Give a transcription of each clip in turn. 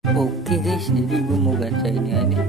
Oke guys, jadi gue mau gacha ini aja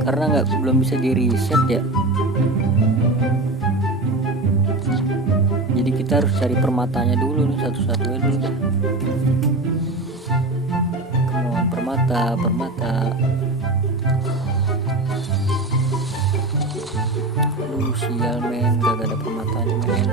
karena belum bisa di reset ya. Jadi kita harus cari permatanya dulu nih, satu-satunya dulu dah. Kemohon permata. Aduh sial men, gak ada permatanya men.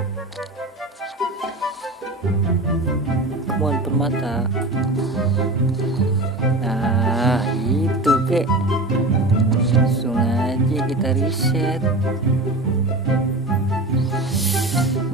Kemohon permata. Nah itu kek, langsung aja kita reset.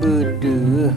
Waduh,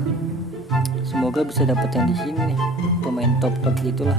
semoga bisa dapat yang di sini nih, pemain top gitulah.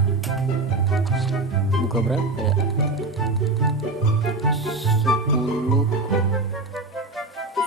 Buka berapa ya? 10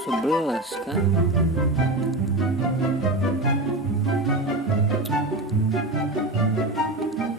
11 kan?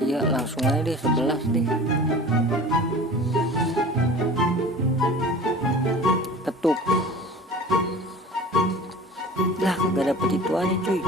Ya langsung aja deh 11 deh. Ketuk. Lah gak dapet itu aja cuy,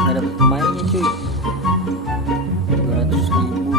gak dapet pemainnya cuy. 200.000.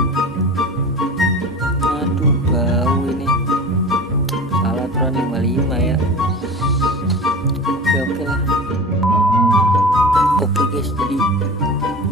Aduh bau ini, salah aturan 55 ya. Oke lah. Oke guys, jadi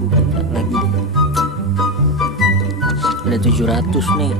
buka lagi deh. Ada 700 nih,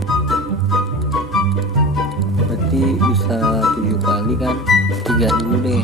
berarti bisa 7 kali kan. 3 dulu deh,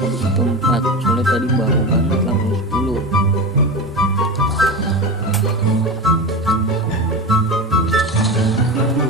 habis itu 4, soalnya tadi bau banget langsung 10.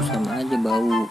Sama aja bau.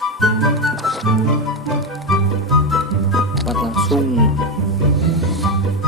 4 langsung.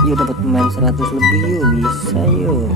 Yuk dapat pemain 100 lebih yuk, bisa yuk.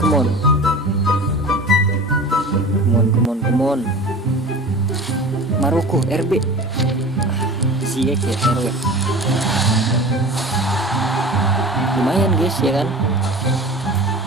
Come on. Maroko RB. Ziyech ya RW. Lumayan guys ya kan.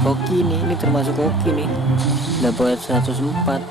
Koki nih, ini termasuk Koki nih. Dapat 104.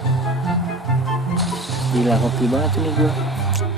Gila hoki banget ini gua.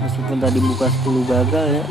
Meskipun tadi buka 10 gagal ya.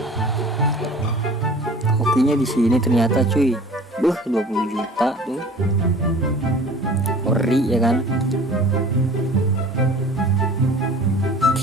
Hokinya di sini ternyata cuy. 20 juta tuh. Ori ya kan.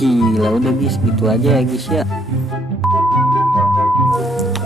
Gila udah guys, gitu aja ya guys ya.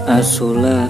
Asola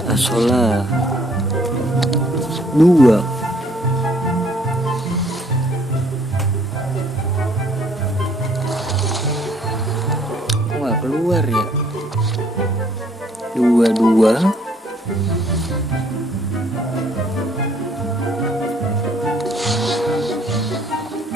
2. Kok gak keluar ya? 22.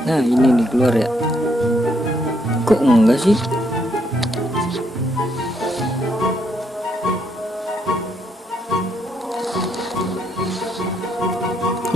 Nah ini nih keluar ya. Kok enggak sih?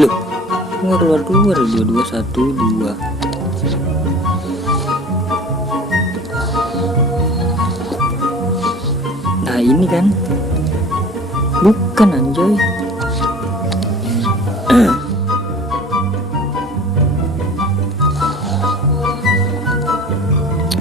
Loh, nggak keluar 2212. Nah ini kan bukan anjoy.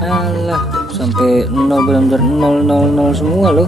Alah, sampai 0 benar-benar 000 semua loh.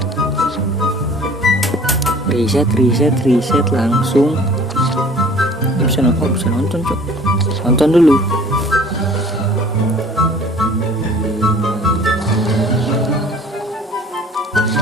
Reset langsung. Bisa nonton cok. Nonton dulu.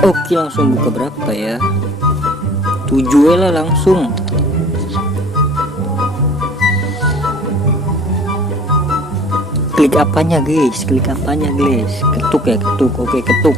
Oke, langsung buka berapa ya? 7 lah langsung. Klik apanya guys? Ketuk ya, ketuk. Oke ketuk.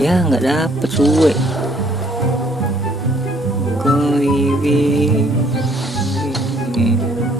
Ya nggak dapet suwe.